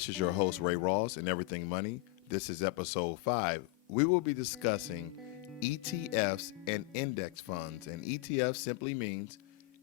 This is your host, Ray Ross, and Everything Money. This is episode 5. We will be discussing ETFs and index funds. And ETF simply means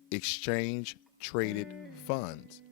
exchange traded funds.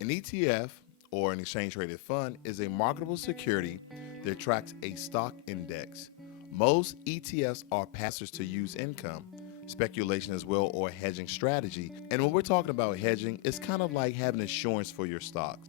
An ETF, or an exchange traded fund, is a marketable security that tracks a stock index. Most ETFs are passive to use income, speculation as well, or hedging strategy. And when we're talking about hedging, it's kind of like having insurance for your stocks.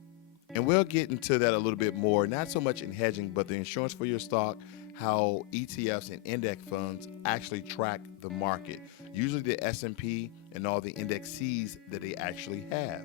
And we'll get into that a little bit more, not so much in hedging, but the insurance for your stock, how ETFs and index funds actually track the market, usually the S&P and all the indexes that they actually have.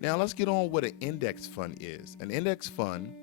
Now let's get on what an index fund is. An index fund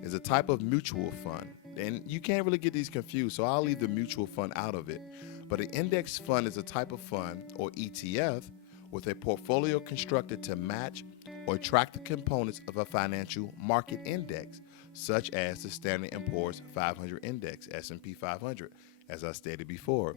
is a type of mutual fund, and you can't really get these confused, so I'll leave the mutual fund out of it. But an index fund is a type of fund, or ETF, with a portfolio constructed to match or track the components of a financial market index, such as the Standard & Poor's 500 index, S&P 500, as I stated before.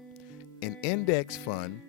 An index fund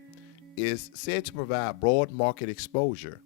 is said to provide broad market exposure,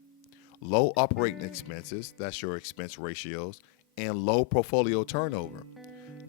low operating expenses, that's your expense ratios, and low portfolio turnover.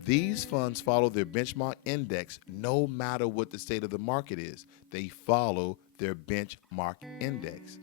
These funds follow their benchmark index no matter what the state of the market is. They follow their benchmark index.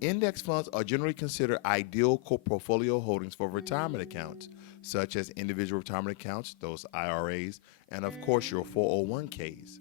Index funds are generally considered ideal portfolio holdings for retirement accounts, such as individual retirement accounts, those IRAs, and of course your 401ks.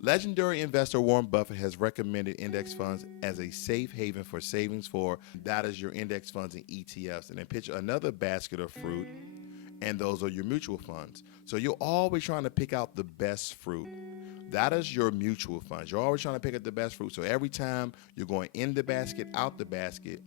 Legendary investor Warren Buffett has recommended index funds as a safe haven for savings for that is your index funds and ETFs. And then picture another basket of fruit, and those are your mutual funds. So you're always trying to pick out the best fruit. That is your mutual funds. You're always trying to pick up the best fruit. So every time you're going in the basket, out the basket,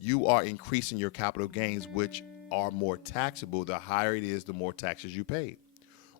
you are increasing your capital gains, which are more taxable. The higher it is, the more taxes you pay.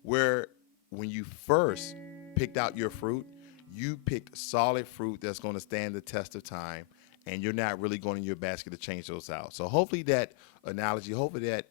Where when you first picked out your fruit, you picked solid fruit that's going to stand the test of time, and you're not really going in your basket to change those out. So hopefully that analogy, hopefully that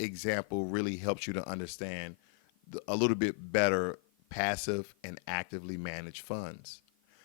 example really helps you to understand a little bit better passive and actively managed funds.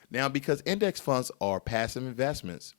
Now, because index funds are passive investments,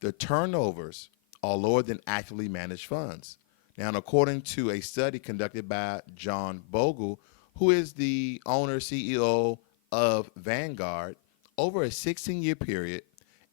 the turnovers are lower than actively managed funds. Now, according to a study conducted by John Bogle, who is the owner CEO of Vanguard, over a 16-year period,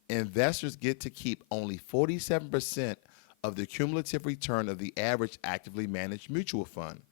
investors get to keep only 47% of the cumulative return of the average actively managed mutual fund,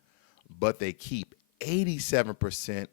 but they keep 87%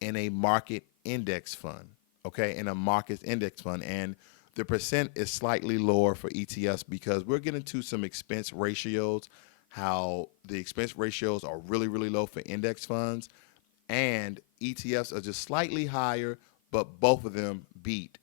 in a market index fund, okay, in a market index fund. And the percent is slightly lower for ETFs because we're getting to some expense ratios, how the expense ratios are really, really low for index funds, and ETFs are just slightly higher, but both of them beat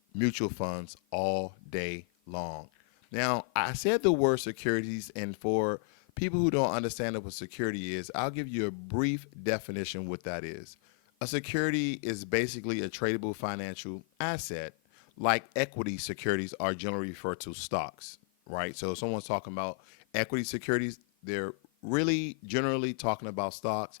mutual funds all day long. Now, I said the word securities, and for people who don't understand what security is, I'll give you a brief definition what that is. A security is basically a tradable financial asset, like equity securities are generally referred to stocks, right? So if someone's talking about equity securities, they're really generally talking about stocks.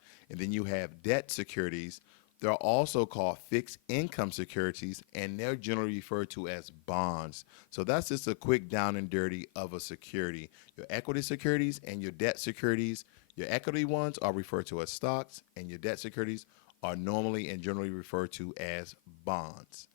And then you have debt securities. They're also called fixed income securities, and they're generally referred to as bonds. So that's just a quick down and dirty of a security. Your equity securities and your debt securities, your equity ones are referred to as stocks, and your debt securities are normally and generally referred to as bonds.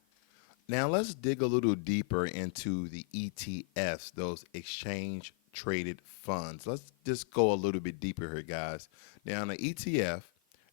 Now let's dig a little deeper into the ETFs, those exchange traded funds. Let's just go a little bit deeper here, guys. Now, an ETF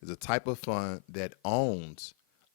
is a type of fund that owns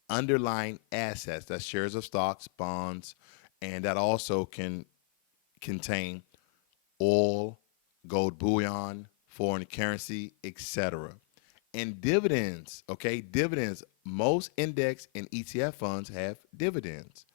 underlying assets, that's shares of stocks, bonds, and that also can contain oil, gold bullion, foreign currency, etc. And dividends, okay, dividends, most index and ETF funds have dividends.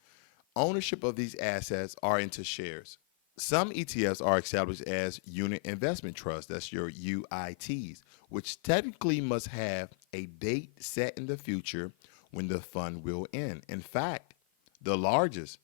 Ownership of these assets are into shares. Some ETFs are established as unit investment trusts, that's your UITs, which technically must have a date set in the future when the fund will end. In fact, the largest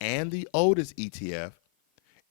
and the oldest ETF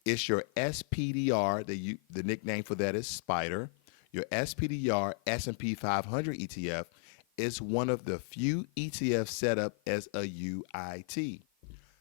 is your SPDR, the nickname for that is Spider. Your SPDR S&P 500 ETF is one of the few ETFs set up as a UIT.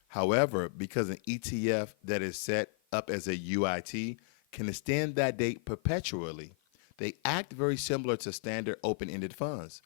However, because an ETF that is set up as a UIT can extend that date perpetually. They act very similar to standard open ended funds.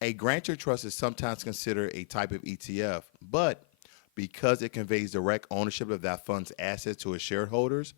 A grantor trust is sometimes considered a type of ETF, but because it conveys direct ownership of that fund's assets to its shareholders,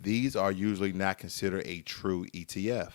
these are usually not considered a true ETF.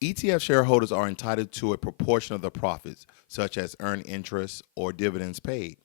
ETF shareholders are entitled to a proportion of the profits, such as earned interest or dividends paid,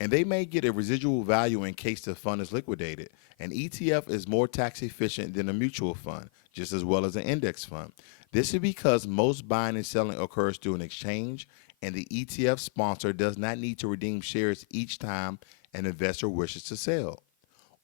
and they may get a residual value in case the fund is liquidated. An ETF is more tax efficient than a mutual fund, just as well as an index fund. This is because most buying and selling occurs through an exchange, and the ETF sponsor does not need to redeem shares each time an investor wishes to sell,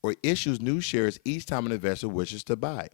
or issues new shares each time an investor wishes to buy.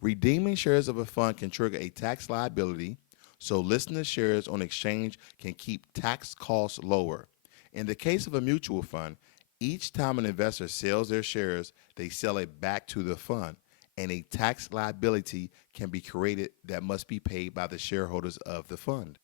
Redeeming shares of a fund can trigger a tax liability, so listing the shares on exchange can keep tax costs lower. In the case of a mutual fund, each time an investor sells their shares, they sell it back to the fund, and a tax liability can be created that must be paid by the shareholders of the fund.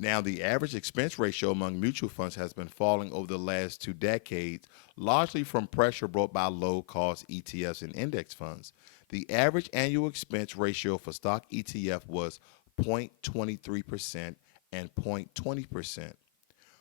Now, the average expense ratio among mutual funds has been falling over the last 2 decades, largely from pressure brought by low cost ETFs and index funds. The average annual expense ratio for stock ETF was 0.23% and 0.20%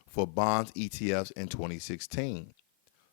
for bonds ETFs in 2016.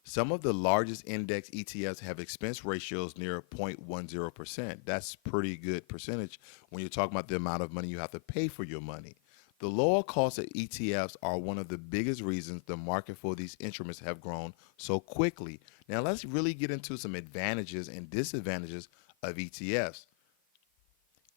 Some of the largest index ETFs have expense ratios near 0.10%. That's pretty good percentage when you're talking about the amount of money you have to pay for your money. The lower cost of ETFs are one of the biggest reasons the market for these instruments have grown so quickly. Now let's really get into some advantages and disadvantages of ETFs.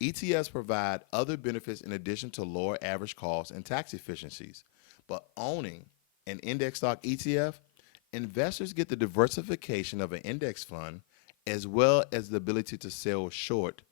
ETFs provide other benefits in addition to lower average costs and tax efficiencies. But owning an index stock ETF, investors get the diversification of an index fund as well as the ability to sell short,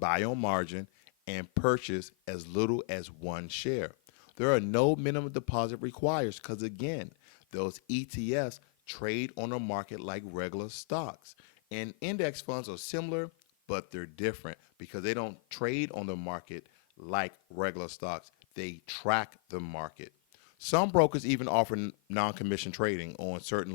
buy on margin, and purchase as little as one share. There are no minimum deposit required because, again, those ETFs trade on the market like regular stocks. And index funds are similar, but they're different because they don't trade on the market like regular stocks. They track the market. Some brokers even offer non-commission trading on certain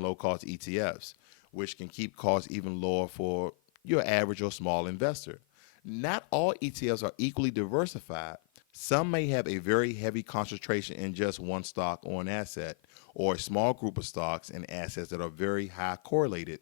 low-cost ETFs, which can keep costs even lower for your average or small investor. Not all ETFs are equally diversified. Some may have a very heavy concentration in just one stock or an asset, or a small group of stocks and assets that are very high correlated.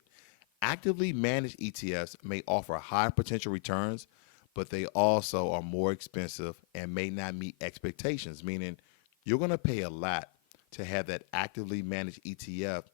Actively managed ETFs may offer high potential returns, but they also are more expensive and may not meet expectations, meaning you're going to pay a lot to have that actively managed ETF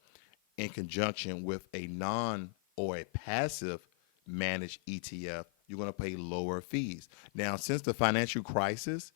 in conjunction with a non or a passive managed ETF. You're going to pay lower fees. Now, since the financial crisis,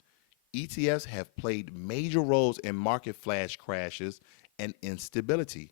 ETFs have played major roles in market flash crashes and instability.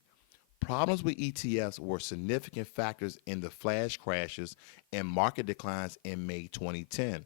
Problems with ETFs were significant factors in the flash crashes and market declines in May 2010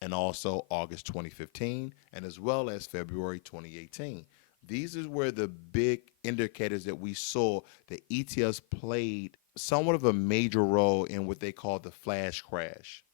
and also August 2015 and as well as February 2018. These is where the big indicators that we saw that ETFs played somewhat of a major role in what they call the flash crash.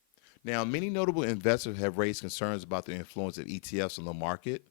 Now, many notable investors have raised concerns about the influence of ETFs on the market,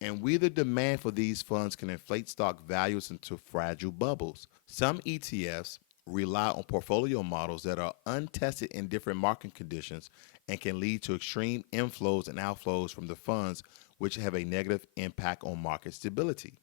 and the demand for these funds can inflate stock values into fragile bubbles. Some ETFs rely on portfolio models that are untested in different market conditions and can lead to extreme inflows and outflows from the funds, which have a negative impact on market stability.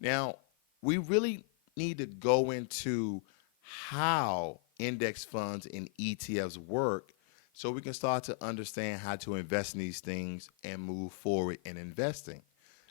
Now, we really need to go into how index funds and ETFs work so we can start to understand how to invest in these things and move forward in investing.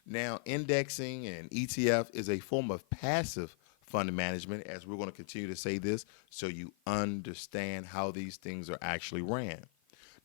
Now, indexing and ETF is a form of passive fund management, as we're going to continue to say this so you understand how these things are actually ran.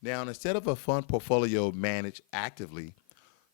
Now, instead of a fund portfolio managed actively,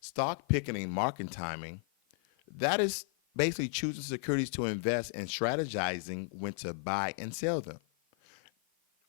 stock picking and market timing, that is basically choosing securities to invest and strategizing when to buy and sell them.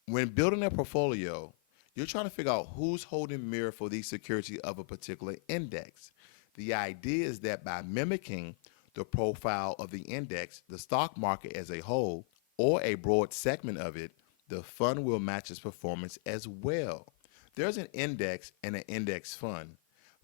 When building a portfolio, you're trying to figure out who's holding mirror for these securities of a particular index. The idea is that by mimicking the profile of the index, the stock market as a whole, or a broad segment of it, the fund will match its performance as well. There's an index and an index fund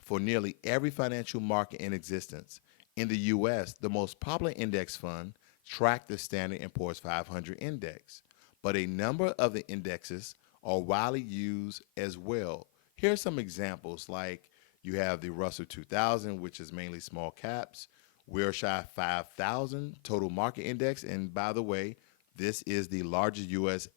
for nearly every financial market in existence. In the US, the most popular index fund tracks the Standard & Poor's 500 index, but a number of the indexes are widely used as well. Here's some examples like you have the Russell 2000, which is mainly small caps, Wilshire 5000 total market index. And by the way, this is the largest U.S.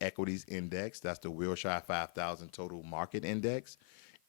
equities index. That's the Wilshire 5000 total market index.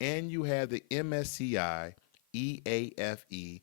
And you have the MSCI EAFE,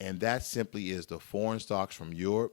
and that simply is the foreign stocks from Europe,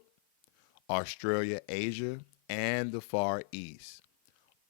Australia, Asia, and the Far East.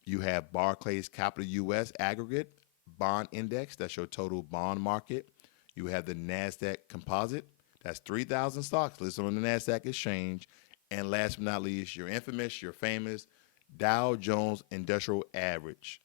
You have Barclays Capital US Aggregate Bond Index. That's your total bond market. You have the NASDAQ Composite. That's 3,000 stocks listed on the NASDAQ exchange. And last but not least, your infamous, your famous Dow Jones Industrial Average.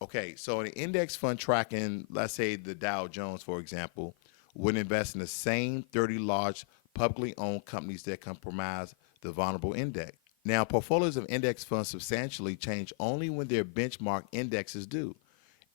Okay, so an index fund tracking, let's say the Dow Jones, for example, would invest in the same 30 large publicly owned companies that comprise the vulnerable index. Now, portfolios of index funds substantially change only when their benchmark indexes do.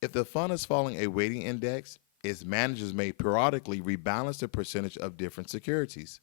If the fund is following a weighting index, its managers may periodically rebalance the percentage of different securities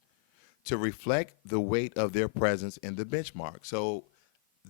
to reflect the weight of their presence in the benchmark. So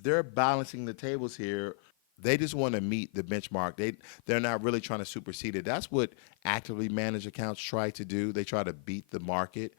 they're balancing the tables here. They just want to meet the benchmark. They're not really trying to supersede it. That's what actively managed accounts try to do. They try to beat the market.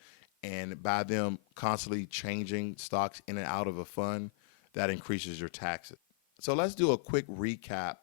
And by them constantly changing stocks in and out of a fund, that increases your taxes. So let's do a quick recap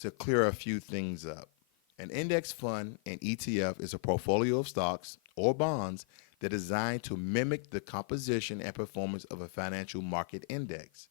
to clear a few things up. An index fund, an ETF, is a portfolio of stocks or bonds that is designed to mimic the composition and performance of a financial market index.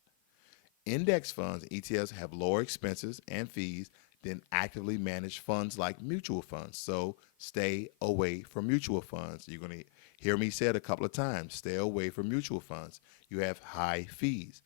Index funds and ETFs have lower expenses and fees than actively managed funds like mutual funds. So stay away from mutual funds. You're going to hear me say it a couple of times. Stay away from mutual funds. You have high fees.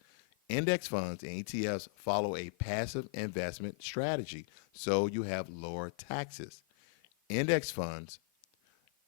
Index funds and ETFs follow a passive investment strategy, so you have lower taxes. Index funds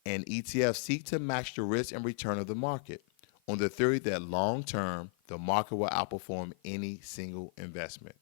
and ETFs seek to match the risk and return of the market on the theory that long term, the market will outperform any single investment.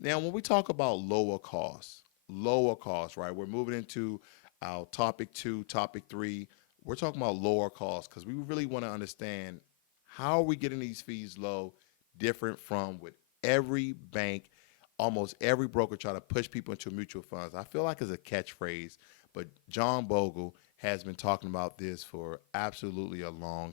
Now, when we talk about lower costs, right? We're moving into our topic 2, topic 3. We're talking about lower costs because we really want to understand how are we getting these fees low, different from what every bank, almost every broker try to push people into mutual funds. I feel like it's a catchphrase, but John Bogle has been talking about this for absolutely a long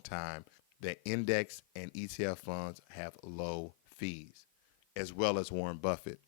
time, that index and ETF funds have low fees, as well as Warren Buffett.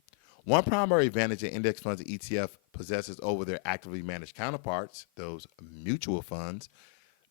One primary advantage that index funds and ETF possesses over their actively managed counterparts, those mutual funds,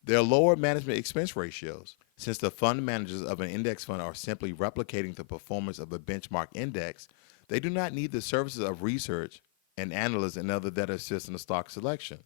their lower management expense ratios. Since the fund managers of an index fund are simply replicating the performance of a benchmark index, they do not need the services of research and analysts and others that assist in the stock selection.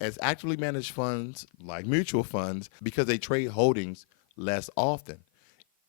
As actively managed funds, like mutual funds, because they trade holdings less often,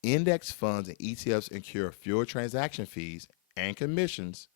index funds and ETFs incur fewer transaction fees and commissions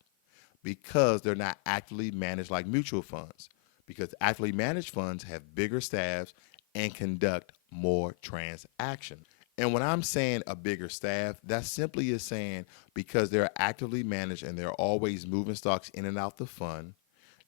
because they're not actively managed like mutual funds, because actively managed funds have bigger staffs and conduct more transactions. And when I'm saying a bigger staff, that simply is saying because they're actively managed and they're always moving stocks in and out the fund,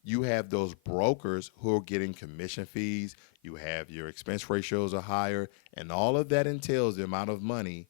you have those brokers who are getting commission fees, you have your expense ratios are higher, and all of that entails the amount of money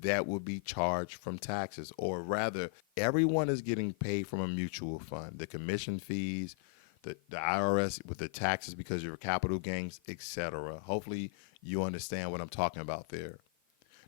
that will be charged from taxes, or rather, everyone is getting paid from a mutual fund. The commission fees, the IRS with the taxes because of your capital gains, etc. Hopefully, you understand what I'm talking about there.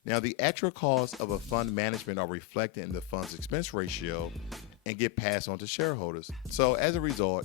Now, the extra costs of a fund management are reflected in the fund's expense ratio and get passed on to shareholders. So as a result,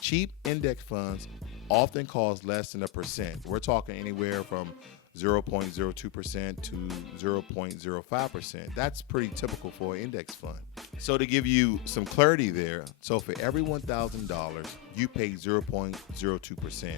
cheap index funds often cost less than 1%. We're talking anywhere from 0.02% to 0.05%. That's pretty typical for an index fund. So to give you some clarity there, so for every $1,000, you pay 0.02%,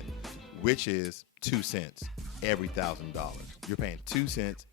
which is 2 cents every $1,000. You're paying 2 cents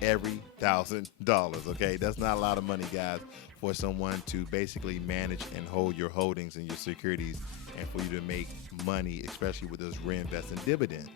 every $1,000, okay? That's not a lot of money, guys, for someone to basically manage and hold your holdings and your securities and for you to make money, especially with those reinvesting dividends.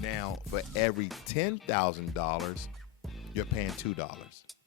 Now, for every $10,000, you're paying $2.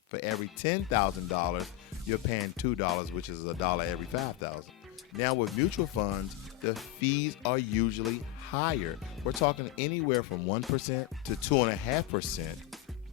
For every $10,000, you're paying $2, which is $1 every 5,000. Now, with mutual funds, the fees are usually higher. We're talking anywhere from 1% to 2.5%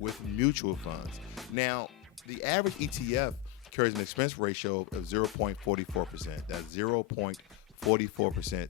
with mutual funds. Now, the average ETF carries an expense ratio of 0.44%. That's 0.44%,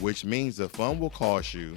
which means the fund will cost you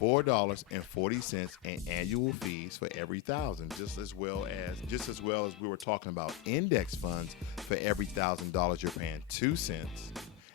$4.40 in annual fees for every thousand, just as well as we were talking about index funds. For every $1,000 you're paying 2 cents,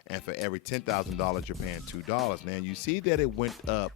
and for every $10,000 you're paying $2. Now you see that it went up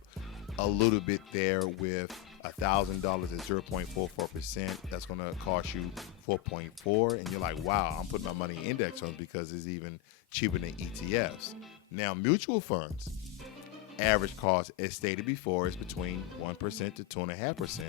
a little bit there with $1,000 at 0.44%. That's going to cost you 4.4, and you're like, wow, I'm putting my money in index funds because it's even cheaper than ETFs. Now mutual funds. Average cost, as stated before, is between 1% to 2.5%.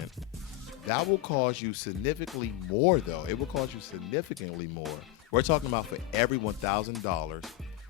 That will cost you significantly more, though. It will cost you significantly more. We're talking about for every $1,000,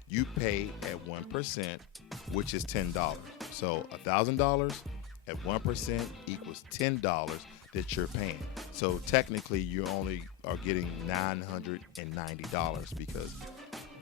you pay at 1%, which is $10. So $1,000 at 1% equals $10 that you're paying. So technically, you only are getting $990 because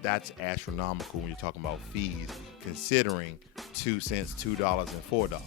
that's astronomical when you're talking about fees, considering 2 cents, $2, and $4.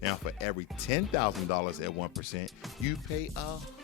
Now, for every $10,000 at 1%, you pay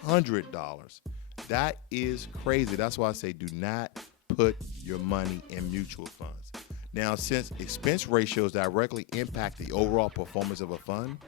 $100. That is crazy. That's why I say do not put your money in mutual funds. Now, since expense ratios directly impact the overall performance of a fund,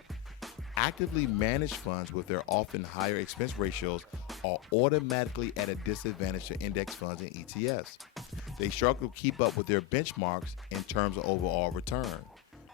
actively managed funds with their often higher expense ratios are automatically at a disadvantage to index funds and ETFs. They struggle to keep up with their benchmarks in terms of overall return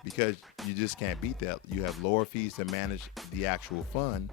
because you just can't beat that. You have lower fees to manage the actual fund,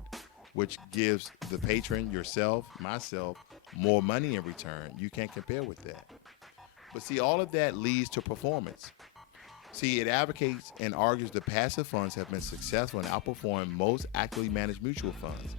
which gives the patron, yourself, myself, more money in return. You can't compare with that. But see, all of that leads to performance. See, it advocates and argues the passive funds have been successful in outperforming most actively managed mutual funds.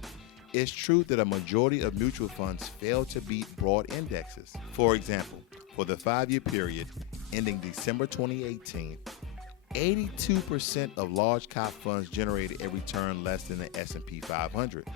It's true that a majority of mutual funds fail to beat broad indexes. For example, for the 5-year period ending December 2018, 82% of large cap funds generated a return less than the S&P 500.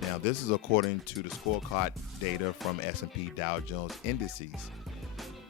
Now, this is according to the scorecard data from S&P Dow Jones Indices.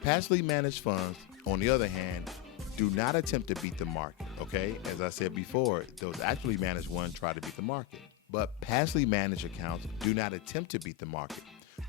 Passively managed funds, on the other hand, do not attempt to beat the market, okay? As I said before, those actively managed ones try to beat the market. But passively managed accounts do not attempt to beat the market.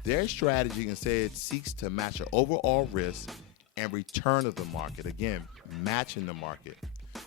Their strategy instead seeks to match the overall risk and return of the market. Again, matching the market.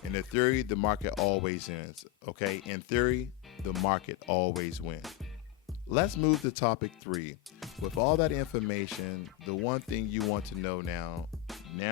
In the theory, the market always wins, okay? In theory, the market always wins. Let's move to topic 3. With all that information, the one thing you want to know now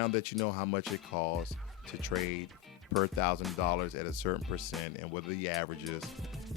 that you know how much it costs to trade per $1,000 at a certain percent and what the average is,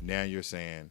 now you're saying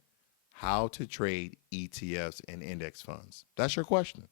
how to trade ETFs and index funds. That's your question.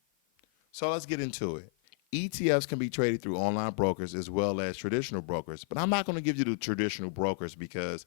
So let's get into it. ETFs can be traded through online brokers as well as traditional brokers, but I'm not going to give you the traditional brokers because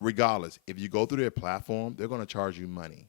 regardless, if you go through their platform, they're going to charge you money.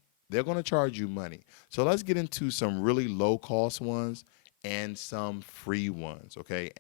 So let's get into some really low cost ones and some free ones, okay?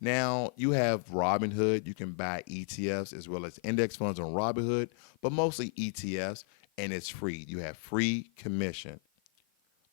Now, you have Robinhood. You can buy ETFs as well as index funds on Robinhood, but mostly ETFs, and it's free. You have free commission.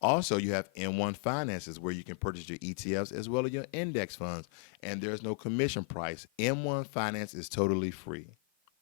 Also, you have M1 Finances where you can purchase your ETFs as well as your index funds, and there's no commission price. M1 Finance is totally free.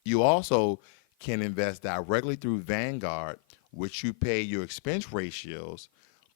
You also can invest directly through Vanguard, which you pay your expense ratios.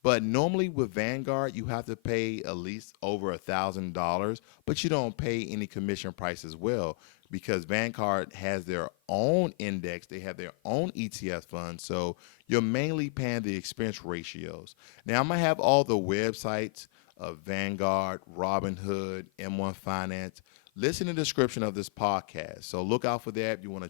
But normally with Vanguard, you have to pay at least over $1,000, but you don't pay any commission price as well because Vanguard has their own index. They have their own ETF fund. So you're mainly paying the expense ratios. Now, I'm going to have all the websites of Vanguard, Robinhood, M1 Finance. Listen to the description of this podcast. So look out for that. If you want to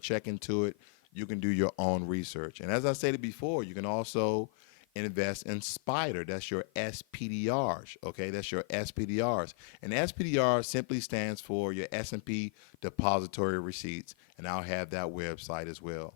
check into it, you can do your own research. And as I stated before, you can also invest in Spider. That's your SPDRs, okay? That's your SPDRs. And SPDR simply stands for your S&P Depository Receipts, and I'll have that website as well.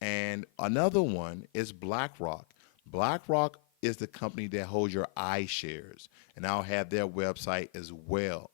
And another one is BlackRock. BlackRock is the company that holds your iShares, and I'll have their website as well.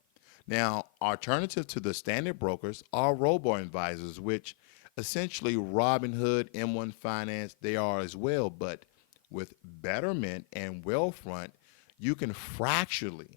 Now, alternative to the standard brokers are robo-advisors, which essentially Robinhood, M1 Finance, they are as well, but with Betterment and Wealthfront, you can fractionally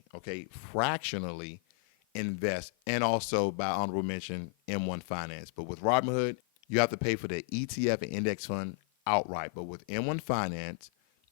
invest, and also by honorable mention, M1 Finance. But with Robinhood, you have to pay for the ETF and index fund outright. But with M1 Finance,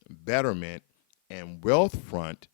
Betterment, and Wealthfront,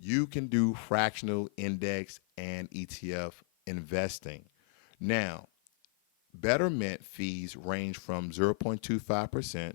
you can do fractional index and ETF investing. Now, Betterment fees range from 0.25%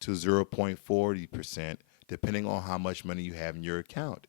to 0.40%, depending on how much money you have in your account.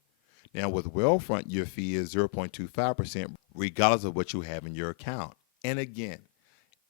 Now, with Wealthfront, your fee is 0.25%, regardless of what you have in your account. And again,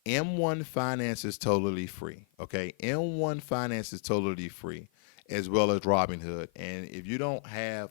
M1 Finance is totally free. Okay, M1 Finance is totally free, as well as Robinhood. And if you don't have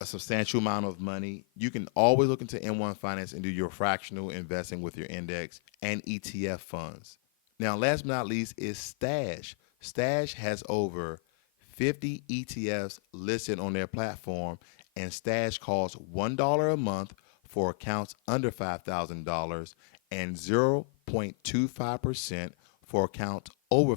a substantial amount of money, you can always look into M1 Finance and do your fractional investing with your index and ETF funds. Now, last but not least is Stash. Stash has over 50 ETFs listed on their platform, and Stash costs $1 a month for accounts under $5,000 and 0.25% for accounts over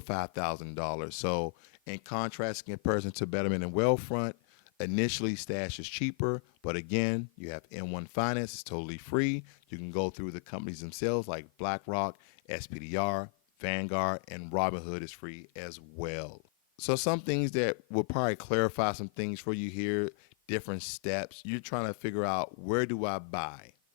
$5,000. So, in contrast, in comparison to Betterment and Wealthfront, initially Stash is cheaper, but again, you have M1 Finance, it's totally free. You can go through the companies themselves like BlackRock, SPDR, Vanguard, and Robinhood is free as well. So some things that will probably clarify some things for you here, different steps. You're trying to figure out, where do I buy?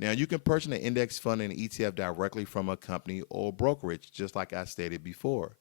Now, you can purchase an index fund and an ETF directly from a company or brokerage, just like I stated before.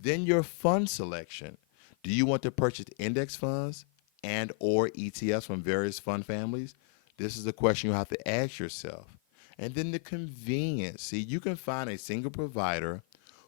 Then your fund selection. Do you want to purchase index funds and or ETFs from various fund families? This is a question you have to ask yourself. And then the convenience. See, you can find a single provider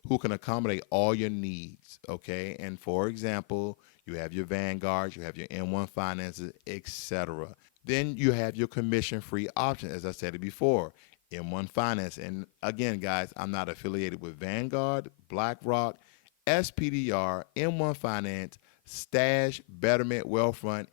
who can accommodate all your needs, okay? And for example, you have your Vanguard, you have your M1 Finances, etc. Then you have your commission-free option, as I said it before, M1 Finance. And again, guys, I'm not affiliated with Vanguard, BlackRock, SPDR, M1 Finance, Stash, Betterment, Wealthfront,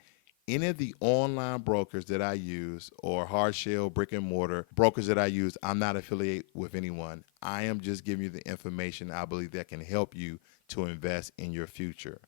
any of the online brokers that I use, or hard shell brick and mortar brokers that I use. I'm not affiliated with anyone. I am just giving you the information I believe that can help you to invest in your future.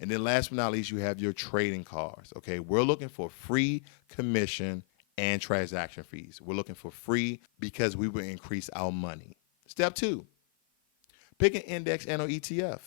And then last but not least, you have your trading cards. Okay, we're looking for free commission and transaction fees. We're looking for free because we will increase our money. Step 2, pick an index and or ETF.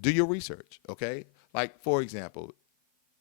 Do your research, okay? Like, for example,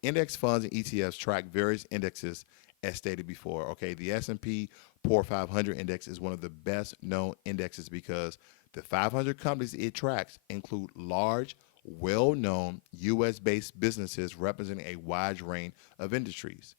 index funds and ETFs track various indexes as stated before. Okay, the S&P Poor 500 index is one of the best known indexes because the 500 companies it tracks include large, well-known U.S.-based businesses representing a wide range of industries.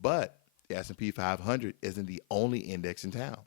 But the S&P 500 isn't the only index in town.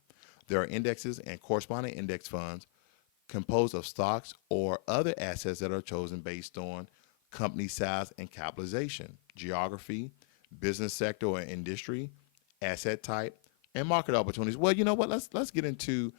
There are indexes and corresponding index funds composed of stocks or other assets that are chosen based on company size and capitalization, geography, business sector or industry, asset type, and market opportunities. Well, you know what? Let's get into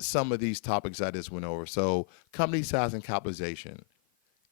some of these topics I just went over. So, company size and capitalization.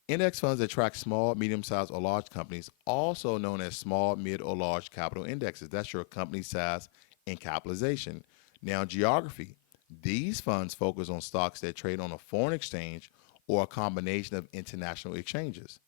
Index funds that track small, medium-sized, or large companies, also known as small, mid, or large capital indexes. That's your company size and capitalization. Now, geography. These funds focus on stocks that trade on a foreign exchange or a combination of international exchanges.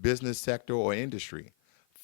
Business sector or industry.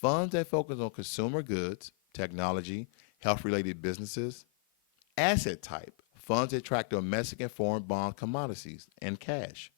Funds that focus on consumer goods, technology, health-related businesses. Asset type. Funds that track domestic and foreign bond commodities and cash.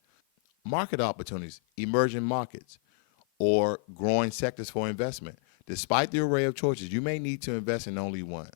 Market opportunities, emerging markets, or growing sectors for investment. Despite the array of choices, you may need to invest in only one.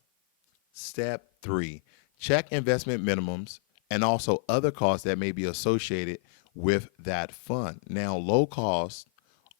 Step 3, check investment minimums and also other costs that may be associated with that fund. Now, low costs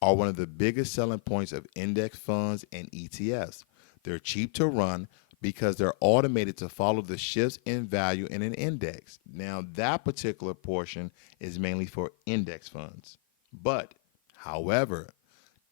are one of the biggest selling points of index funds and ETFs. They're cheap to run because they're automated to follow the shifts in value in an index. Now, that particular portion is mainly for index funds. But, however,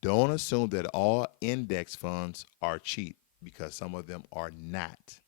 don't assume that all index funds are cheap because some of them are not.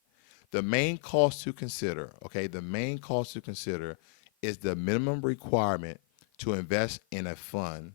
The main cost to consider, okay, the main cost to consider is the minimum requirement to invest in a fund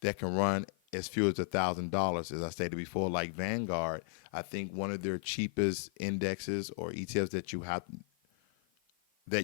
that can run as few as $1,000. As I stated before, like Vanguard, I think one of their cheapest indexes or ETFs that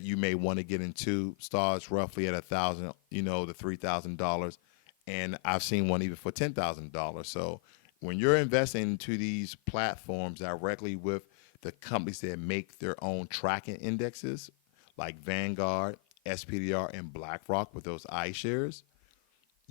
you may want to get into starts roughly at $1,000, to $3,000, and I've seen one even for $10,000. So when you're investing into these platforms directly with the companies that make their own tracking indexes, like Vanguard, SPDR, and BlackRock with those iShares,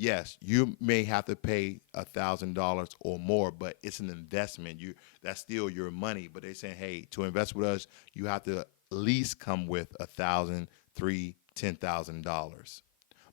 Yes, you may have to pay $1,000 or more, but it's an investment. That's still your money. But they're saying, hey, to invest with us, you have to at least come with $10,000.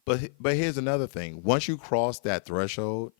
But here's another thing. Once you cross that threshold,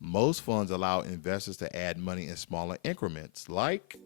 most funds allow investors to add money in smaller increments, like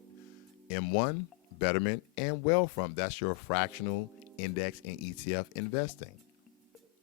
M1, Betterment, and Wealthfront. That's your fractional index and ETF investing.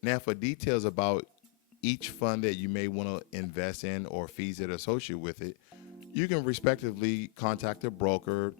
Now, for details about each fund that you may want to invest in or fees that are associated with it, you can respectively contact a broker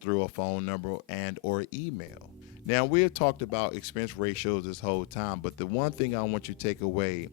through a phone number and or email. Now, we have talked about expense ratios this whole time, but the one thing I want you to take away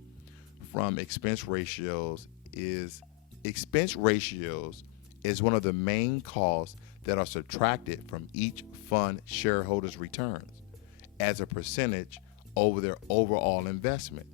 from expense ratios is one of the main costs that are subtracted from each fund shareholders' returns as a percentage over their overall investment.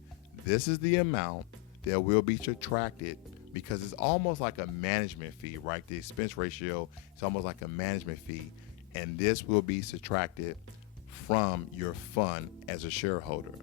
This is the amount that will be subtracted because it's almost like a management fee, right? The expense ratio is almost like a management fee, and this will be subtracted from your fund as a shareholder.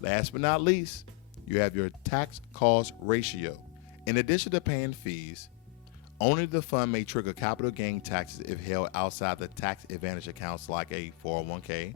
Last but not least, you have your tax cost ratio. In addition to paying fees, only the fund may trigger capital gain taxes if held outside the tax advantage accounts like a 401k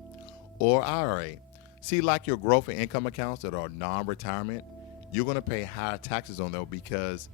or IRA. See, like your growth and income accounts that are non-retirement, you're going to pay higher taxes on them because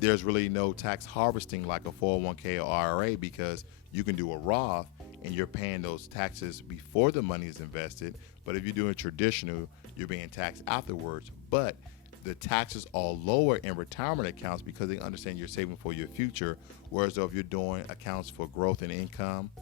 there's really no tax harvesting like a 401k or IRA, because you can do a Roth and you're paying those taxes before the money is invested. But if you're doing traditional, you're being taxed afterwards. But the taxes are lower in retirement accounts because they understand you're saving for your future. Whereas if you're doing accounts for growth and income,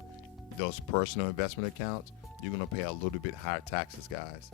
those personal investment accounts, you're going to pay a little bit higher taxes, guys.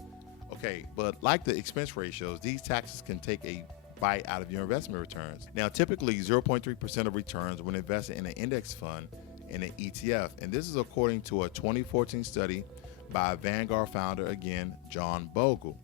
Okay, but like the expense ratios, these taxes can take a bite out of your investment returns. Now, typically 0.3% of returns when invested in an index fund and an ETF. And this is according to a 2014 study by Vanguard founder, again, John Bogle.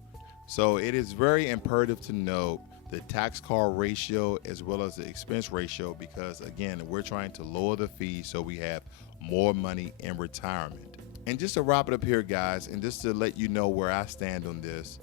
So it is very imperative to know the tax card ratio as well as the expense ratio, because again, we're trying to lower the fees so we have more money in retirement. And just to wrap it up here, guys, and just to let you know where I stand on this,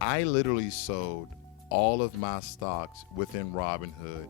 I literally sold all of my stocks within Robinhood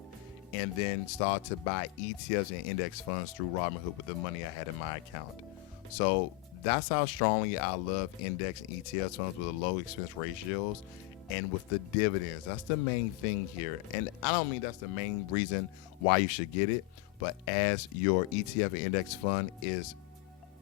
and then started to buy ETFs and index funds through Robinhood with the money I had in my account. So that's how strongly I love index and ETF funds with the low expense ratios and with the dividends. That's the main thing here. And I don't mean that's the main reason why you should get it, but as your ETF and index fund is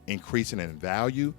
increasing in value,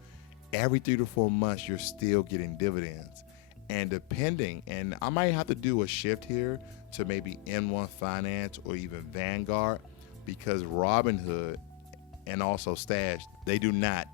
every 3 to 4 months, you're still getting dividends. And depending, and I might have to do a shift here to maybe M1 Finance or even Vanguard, because Robinhood and also Stash, they do not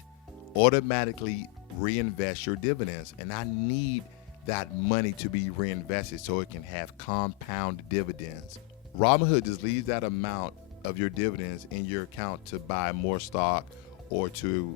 automatically reinvest your dividends. And I need that money to be reinvested so it can have compound dividends. Robinhood just leaves that amount of your dividends in your account to buy more stock or to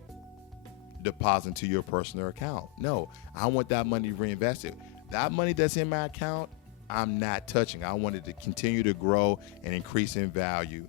deposit to your personal account. No, I want that money reinvested. That money that's in my account, I'm not touching. I want it to continue to grow and increase in value.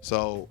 So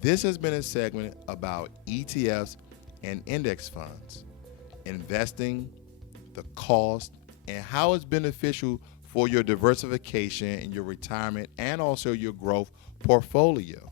this has been a segment about ETFs and index funds, investing, the cost, and how it's beneficial for your diversification in your retirement and also your growth portfolio.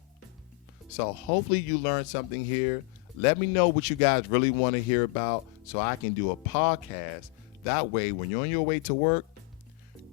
So hopefully you learned something here. Let me know what you guys really want to hear about so I can do a podcast. That way, when you're on your way to work,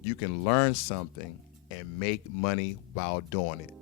you can learn something and make money while doing it.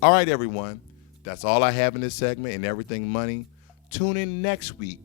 All right, everyone. That's all I have in this segment and everything money. Tune in next week.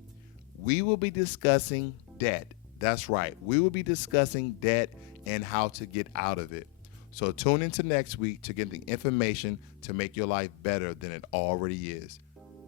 We will be discussing debt. That's right. We will be discussing debt and how to get out of it. So tune into next week to get the information to make your life better than it already is.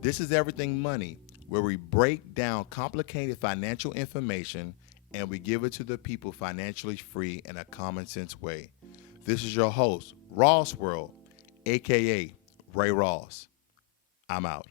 This is Everything Money, where we break down complicated financial information and we give it to the people financially free in a common sense way. This is your host, Ross World, aka Ray Ross. I'm out.